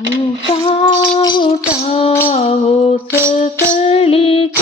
उठा उठा हो सकळीक,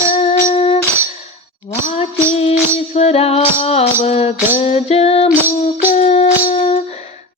वाचे स्वराव गजमुख.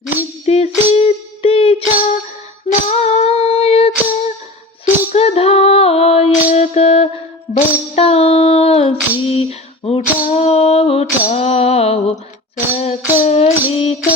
रिद्धी सिद्धीच्या नायक, सुखदायक भक्तांसी. उठा उठा हो सकळीक,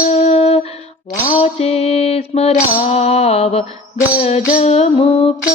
वाचे स्मराव गजमुख.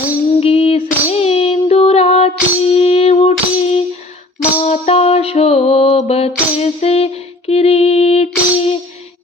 अंगी सेंदुराची उटी, माता शोभतेसे किरीटी.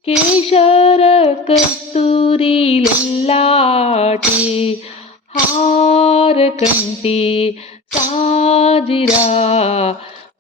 केशर कस्तुरी ललाटी, हार कंठी साजिरा.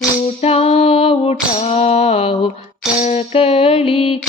उठा उठा हो सकळीक,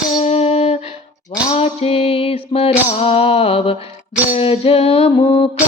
वाचे स्मराव गजमुख.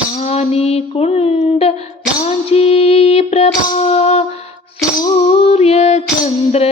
पाणी कुंडलांची प्रभा, सूर्य चंद्र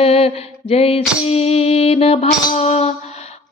जैसे नभा.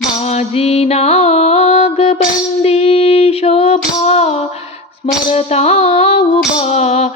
माझी नागबंदी शोभा, स्मरता उभा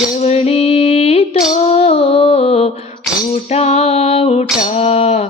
जवळी तो. उठा उठा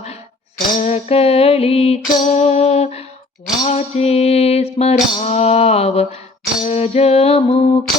सकळीक, वाचे स्मराव गजमुख.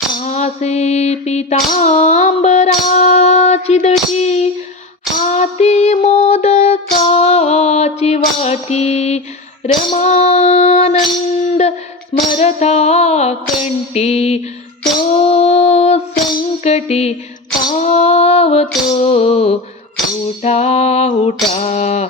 कासे पितांबराची दटी, हाती मोदकाची वाटी. रमानंद स्मरता कंठी, तो संकटी पावतो. उठा उठा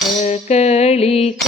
सकळीक,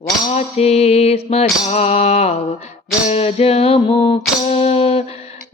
वाचे स्मराव गजमुख.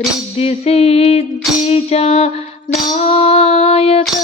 रिद्धी सिद्धीच्या नायक,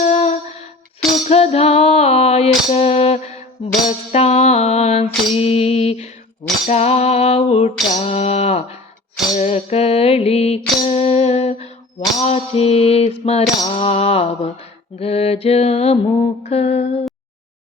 सुखदायक भक्तांसी. उठा उठा सकळीक, वाचे स्मराव गजमुख.